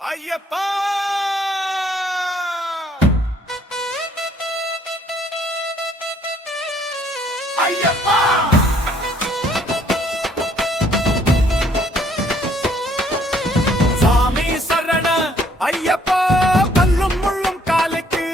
ஐயப்பா ஐயப்பா சாமி சரண ஐயப்பா கல்லும் முள்ளும் காலுக்கு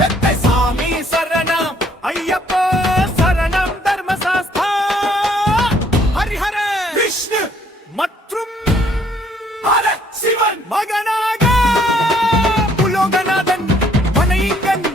வெத்தை சாமி சரணம் ஐயப்பா சரணம் தர்மசாஸ்தா ஹரிஹர விஷ்ணு மற்றும் சிவன் மகனாக புலோகநாதன் வனைங்கன்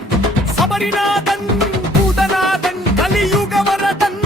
சபரிநாதன் பூதநாதன் கலியுகவரதன்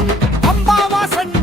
அம்பாவாசன்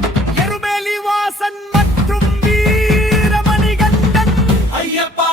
எருமேலிவாசன் மற்றும் வீரமணிகண்டன் ஐயப்பா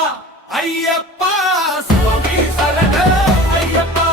ஐயப்பா சுவாமி சரண ஐயப்பா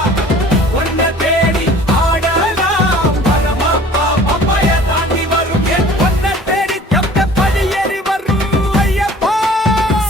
உன்னை தேடி ஆடலாம் பரமப்பா பம்பைய தாண்டி வரும் என் உன்னை தேடி தப்ப படியேறி வரும் ஐயப்பா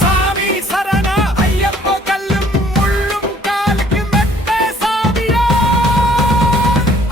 சாமி சரண ஐயப்பா கல்லும் முள்ளும் காலுக்கு மெத்த சாமியா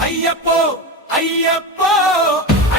ஐயப்போ ஐயப்போ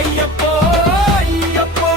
ஐயப்போ ஐயப்போ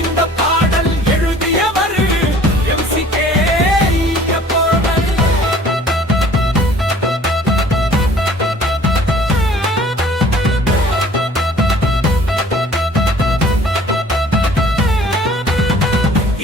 இந்த பாடல் எழுதியவர் எம்சிகே ஐயப்போவன்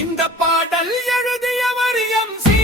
இந்த பாடல் எழுதியவர் எம்சி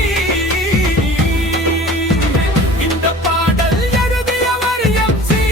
இந்த பாடல் எழுதியவர் எம்சி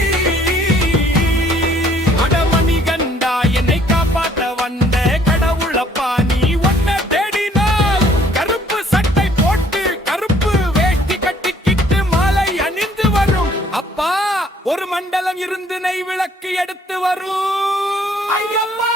அடமணி கண்டா என்னை காப்பாற்ற வந்த கடவுளப்பா நீ ஒன்ன தேடினால் கருப்பு சட்டை போட்டு கருப்பு வேஷ்டி கட்டிக்கிட்டு மாலை அணிந்து வரும் அப்பா ஒரு மண்டலம் இருந்து நெய் விளக்கு எடுத்து வரும் ஐயப்பா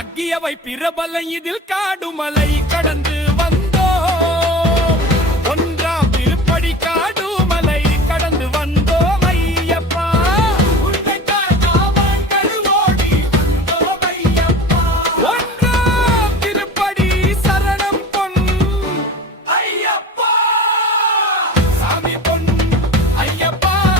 அக்கியவை பிரபல இதில் காடுமலை கடந்து